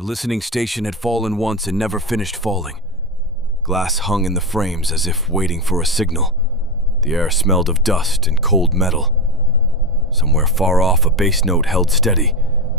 The listening station had fallen once and never finished falling. Glass hung in the frames as if waiting for a signal. The air smelled of dust and cold metal. Somewhere far off, a bass note held steady,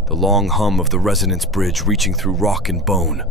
the long hum of the resonance bridge reaching through rock and bone.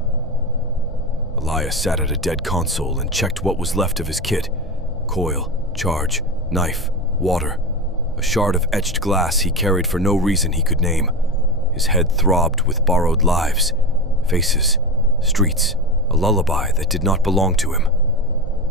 Elias sat at a dead console and checked what was left of his kit: coil, charge, knife, water. A shard of etched glass he carried for no reason he could name. His head throbbed with borrowed lives, faces, streets, a lullaby that did not belong to him.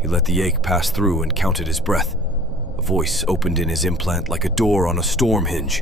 He let the ache pass through and counted his breath. A voice opened in his implant like a door on a storm hinge.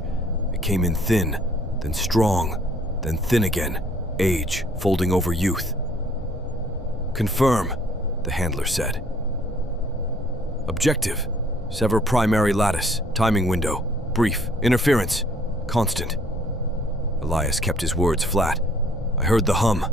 It came in thin, then strong, then thin again, age folding over youth. "Confirm," the handler said. "Objective: sever primary lattice, timing window, brief, interference, constant." Elias kept his words flat. "I heard the hum."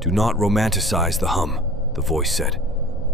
"Do not romanticize the hum," the voice said.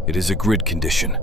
"It is a grid condition."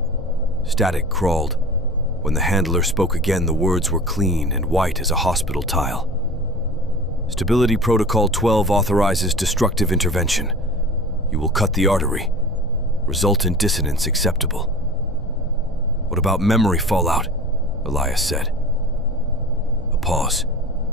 Static crawled. When the handler spoke again, the words were clean and white as a hospital tile. "Stability Protocol 12 authorizes destructive intervention. You will cut the artery. Resultant dissonance acceptable." "What about memory fallout?" Elias said. A pause.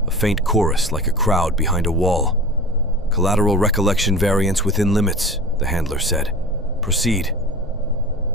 A faint chorus like a crowd behind a wall. "Collateral recollection variance within limits," the handler said. "Proceed."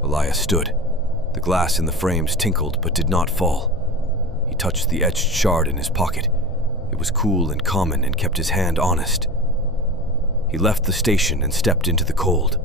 Elias stood. The glass in the frames tinkled but did not fall. He touched the etched shard in his pocket. It was cool and common and kept his hand honest. He left the station and stepped into the cold.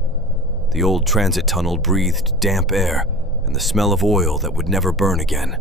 The old transit tunnel breathed damp air and the smell of oil that would never burn again.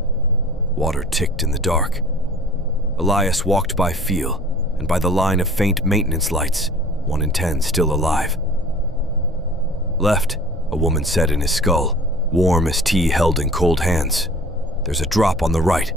Water ticked in the dark. Elias walked by feel, and by the line of faint maintenance lights, 1 in 10 still alive. "Left," a woman said in his skull, warm as tea held in cold hands. "There's a drop on the right."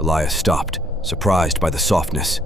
Elias stopped, surprised by the softness.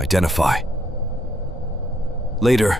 "Identify." "Later,"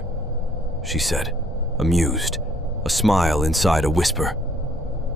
she said, amused, a smile inside a whisper.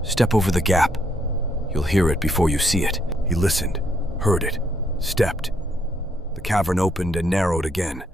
"Step over the gap. You'll hear it before you see it." He listened, heard it, stepped. The cavern opened and narrowed again.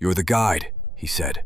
"You're the guide," he said.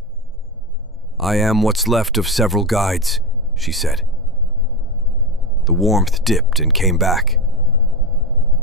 "I am what's left of several guides," she said. The warmth dipped and came back.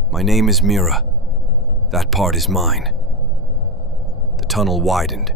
"My name is Mira. That part is mine." The tunnel widened.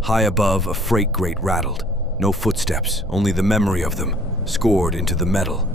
High above, a freight grate rattled. No footsteps, only the memory of them, scored into the metal.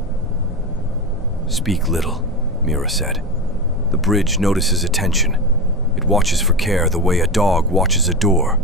"Speak little," Mira said. "The bridge notices attention. It watches for care the way a dog watches a door."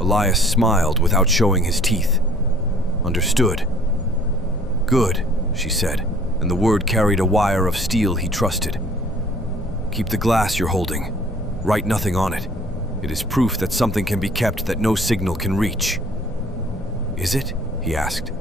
Elias smiled without showing his teeth. "Understood." "Good," she said, and the word carried a wire of steel he trusted. "Keep the glass you're holding. Write nothing on it. It is proof that something can be kept that no signal can reach." "Is it?" he asked.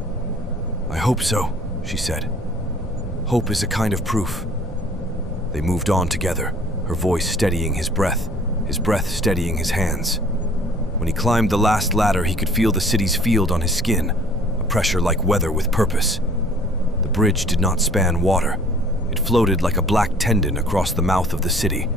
"I hope so," she said. "Hope is a kind of proof." They moved on together, her voice steadying his breath steadying his hands. When he climbed the last ladder, he could feel the city's field on his skin, a pressure like weather with purpose. The bridge did not span water. It floated like a black tendon across the mouth of the city,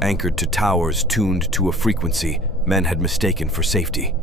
anchored to towers tuned to a frequency men had mistaken for safety.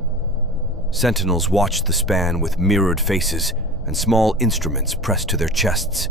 Sentinels watched the span with mirrored faces and small instruments pressed to their chests.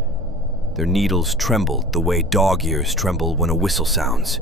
Their needles trembled the way dog ears tremble when a whistle sounds.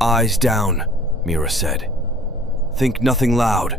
"Eyes down," Mira said. "Think nothing loud."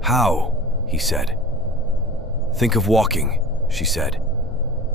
"How?" he said. "Think of walking," she said.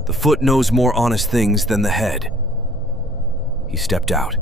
"The foot knows more honest things than the head." He stepped out.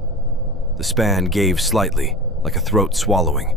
The span gave slightly, like a throat swallowing.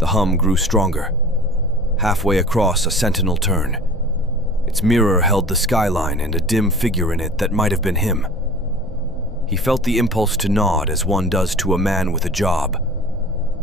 The hum grew stronger. Halfway across, a sentinel turned. Its mirror held the skyline and a dim figure in it that might have been him. He felt the impulse to nod as one does to a man with a job.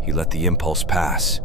He let the impulse pass.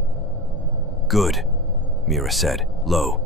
"Good," Mira said, low.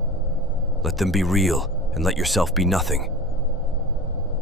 "Let them be real, and let yourself be nothing."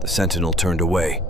The sentinel turned away.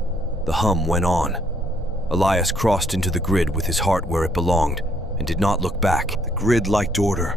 The hum went on. Elias crossed into the grid with his heart where it belonged, and did not look back. The grid liked order.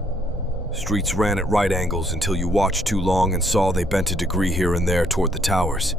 Streets ran at right angles until you watched too long and saw they bent a degree here and there toward the towers.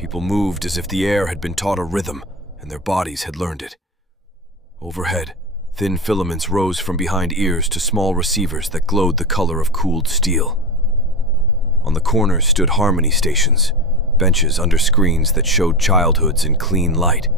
People moved as if the air had been taught a rhythm, and their bodies had learned it. Overhead, thin filaments rose from behind ears to small receivers that glowed the color of cooled steel. On the corners stood harmony stations, benches under screens that showed childhoods in clean light.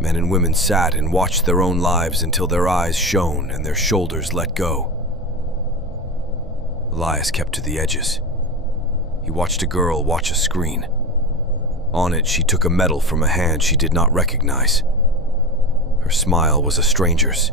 Men and women sat and watched their own lives until their eyes shone and their shoulders let go. Elias kept to the edges. He watched a girl watch a screen. On it, she took a medal from a hand she did not recognize. Her smile was a stranger's.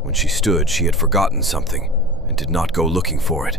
When she stood, she had forgotten something and did not go looking for it.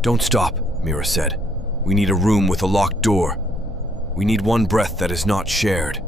"Don't stop," Mira said. "We need a room with a locked door. We need one breath that is not shared."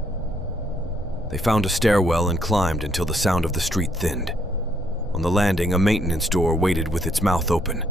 They found a stairwell and climbed until the sound of the street thinned. On the landing, a maintenance door waited with its mouth open.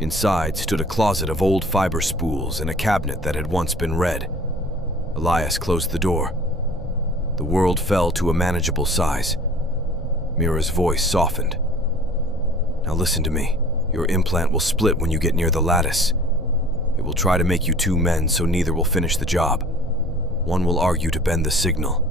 Inside stood a closet of old fiber spools and a cabinet that had once been red. Elias closed the door. The world fell to a manageable size. Mira's voice softened. "Now listen to me. Your implant will split when you get near the lattice. It will try to make you two men so neither will finish the job. One will argue to bend the signal.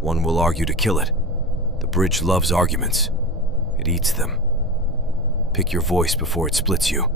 One will argue to kill it. The bridge loves arguments. It eats them. Pick your voice before it splits you."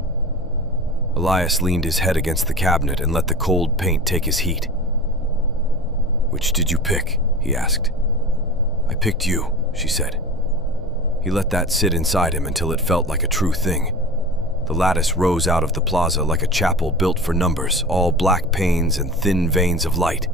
Elias leaned his head against the cabinet and let the cold paint take his heat. "Which did you pick?" he asked. "I picked you," she said. He let that sit inside him until it felt like a true thing. The lattice rose out of the plaza like a chapel built for numbers, all black panes and thin veins of light.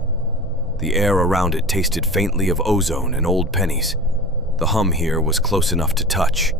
The air around it tasted faintly of ozone and old pennies. The hum here was close enough to touch.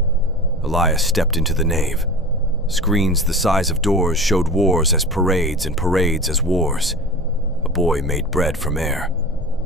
Elias stepped into the nave. Screens the size of doors showed wars as parades and parades as wars. A boy made bread from air.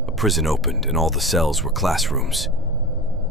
A prison opened and all the cells were classrooms.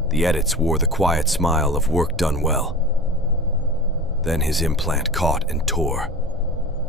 The edits wore the quiet smile of work done well. Then his implant caught and tore.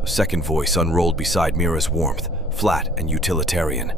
A second voice unrolled beside Mira's warmth, flat and utilitarian.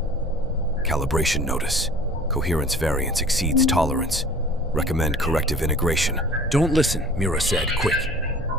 "Calibration notice. Coherence variance exceeds tolerance. Recommend corrective integration." "Don't listen," Mira said, quick.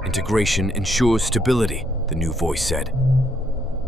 "Integration ensures stability," the new voice said.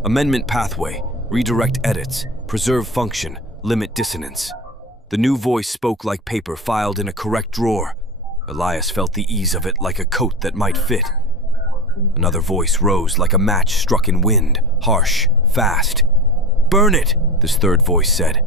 "Amendment pathway. Redirect edits. Preserve function. Limit dissonance." The new voice spoke like paper filed in a correct drawer. Elias felt the ease of it like a coat that might fit. Another voice rose like a match struck in wind, harsh, fast. "Burn it," this third voice said.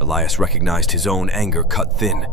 Elias recognized his own anger cut thin.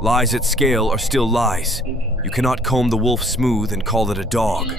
Lies at scale are still lies. You cannot comb the wolf smooth and call it a dog.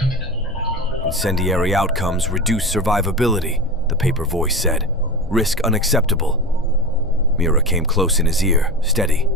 "Incendiary outcomes reduce survivability," the paper voice said. "Risk unacceptable." Mira came close in his ear, steady.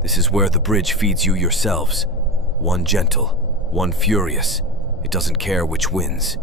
"This is where the bridge feeds you yourselves. One gentle, one furious. It doesn't care which wins.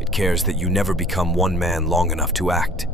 It cares that you never become one man long enough to act."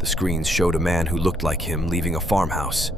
The screens showed a man who looked like him leaving a farmhouse.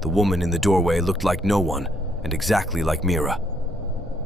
The woman in the doorway looked like no one, and exactly like Mira.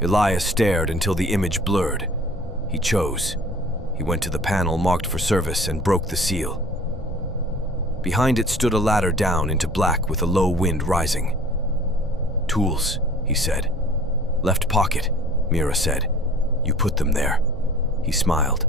Elias stared until the image blurred. He chose. He went to the panel marked for service and broke the seal. Behind it stood a ladder down into black with a low wind rising. "Tools," he said. "Left pocket," Mira said. "You put them there." He smiled.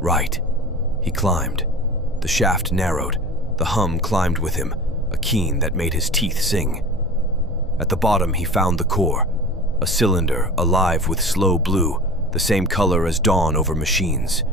"Right." He climbed. The shaft narrowed. The hum climbed with him, a keen that made his teeth sing. At the bottom he found the core, a cylinder alive with slow blue, the same color as dawn over machines.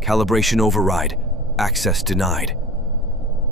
"Calibration override. Access denied."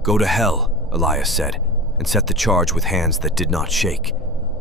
"Go to hell," Elias said, and set the charge with hands that did not shake.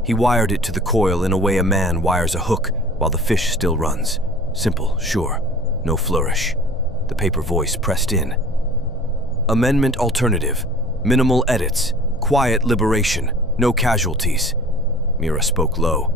He wired it to the coil in a way a man wires a hook while the fish still runs. Simple, sure, no flourish. The paper voice pressed in. "Amendment alternative. Minimal edits. Quiet liberation. No casualties." Mira spoke low.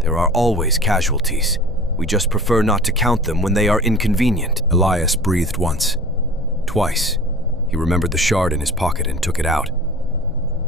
"There are always casualties. We just prefer not to count them when they are inconvenient." Elias breathed once. Twice. He remembered the shard in his pocket and took it out.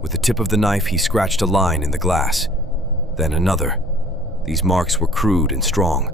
With the tip of the knife, he scratched a line in the glass. Then another. These marks were crude and strong.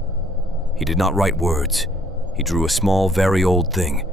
He did not write words. He drew a small, very old thing.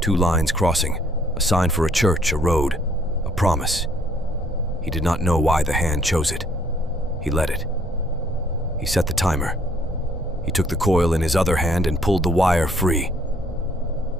2 lines crossing. A sign for a church, a road, a promise. He did not know why the hand chose it. He let it. He set the timer. He took the coil in his other hand and pulled the wire free.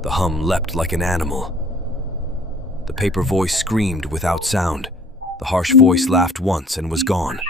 The hum leapt like an animal. The paper voice screamed without sound. The harsh voice laughed once and was gone.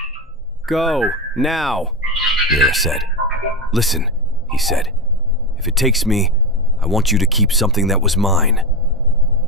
Go, now, Mira said. Listen, he said. If it takes me, I want you to keep something that was mine.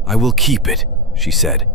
I will keep it, she said.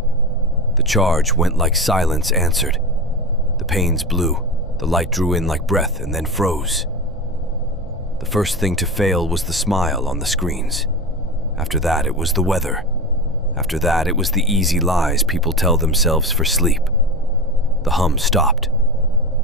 The charge went like silence answered. The panes blew. The light drew in like breath and then froze. The first thing to fail was the smile on the screens. After that, it was the weather. After that, it was the easy lies people tell themselves for sleep. The hum stopped.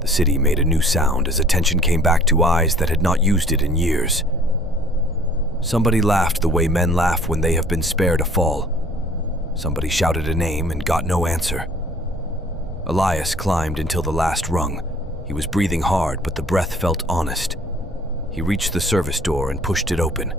The city made a new sound as attention came back to eyes that had not used it in years. Somebody laughed the way men laugh when they have been spared a fall. Somebody shouted a name and got no answer. Elias climbed until the last rung. He was breathing hard, but the breath felt honest. He reached the service door and pushed it open.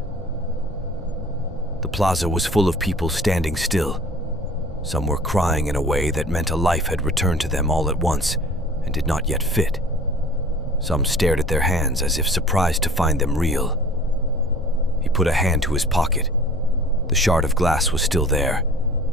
The plaza was full of people standing still. Some were crying in a way that meant a life had returned to them all at once and did not yet fit. Some stared at their hands as if surprised to find them real. He put a hand to his pocket. The shard of glass was still there,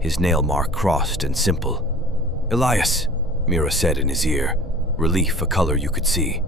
his nail mark crossed and simple. "Elias," Mira said in his ear, relief a color you could see.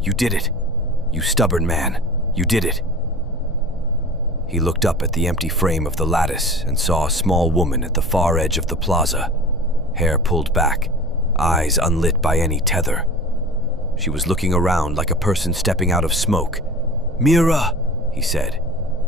"You did it. You stubborn man. You did it." He looked up at the empty frame of the lattice and saw a small woman at the far edge of the plaza, hair pulled back, eyes unlit by any tether. She was looking around like a person stepping out of smoke. "Mira," he said,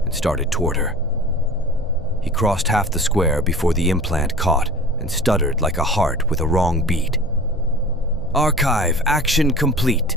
and started toward her. He crossed half the square before the implant caught and stuttered like a heart with a wrong beat. "Archive action complete.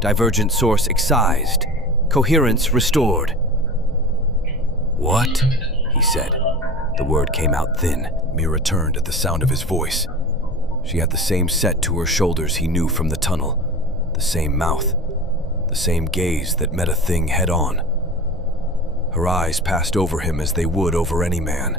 Divergent source excised. Coherence restored." "What?" he said. The word came out thin. Mira turned at the sound of his voice. She had the same set to her shoulders he knew from the tunnel, the same mouth, the same gaze that met a thing head-on. Her eyes passed over him as they would over any man.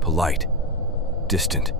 Polite, distant,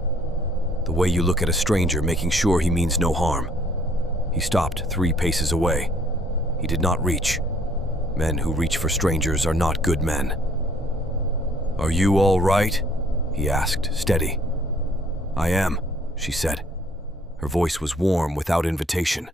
the way you look at a stranger making sure he means no harm. He stopped 3 paces away. He did not reach. Men who reach for strangers are not good men. "Are you all right?" he asked, steady. "I am," she said. Her voice was warm without invitation.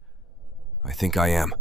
"I think I am.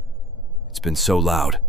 It's been so loud."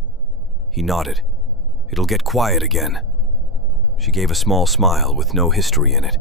He nodded. "It'll get quiet again." She gave a small smile with no history in it.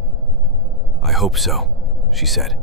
"I hope so," she said.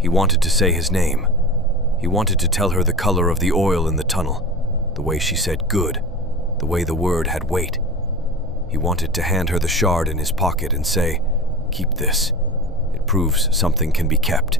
He wanted to say his name. He wanted to tell her the color of the oil in the tunnel, the way she said good, the way the word had weight. He wanted to hand her the shard in his pocket and say, "Keep this. It proves something can be kept."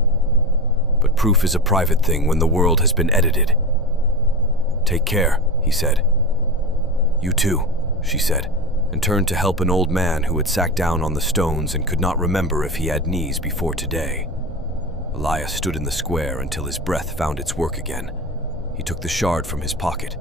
But proof is a private thing when the world has been edited. "Take care," he said. "You too," she said, and turned to help an old man who had sat down on the stones and could not remember if he had knees before today. Elias stood in the square until his breath found its work again. He took the shard from his pocket.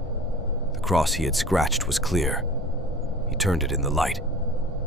The cross he had scratched was clear. He turned it in the light.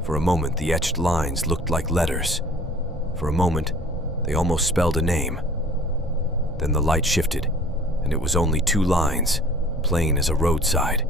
For a moment, the etched lines looked like letters. For a moment, they almost spelled a name. Then the light shifted, and it was only 2 lines, plain as a roadside.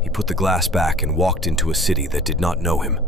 He put the glass back and walked into a city that did not know him.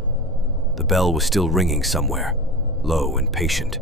The bell was still ringing somewhere, low and patient,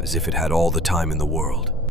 as if it had all the time in the world.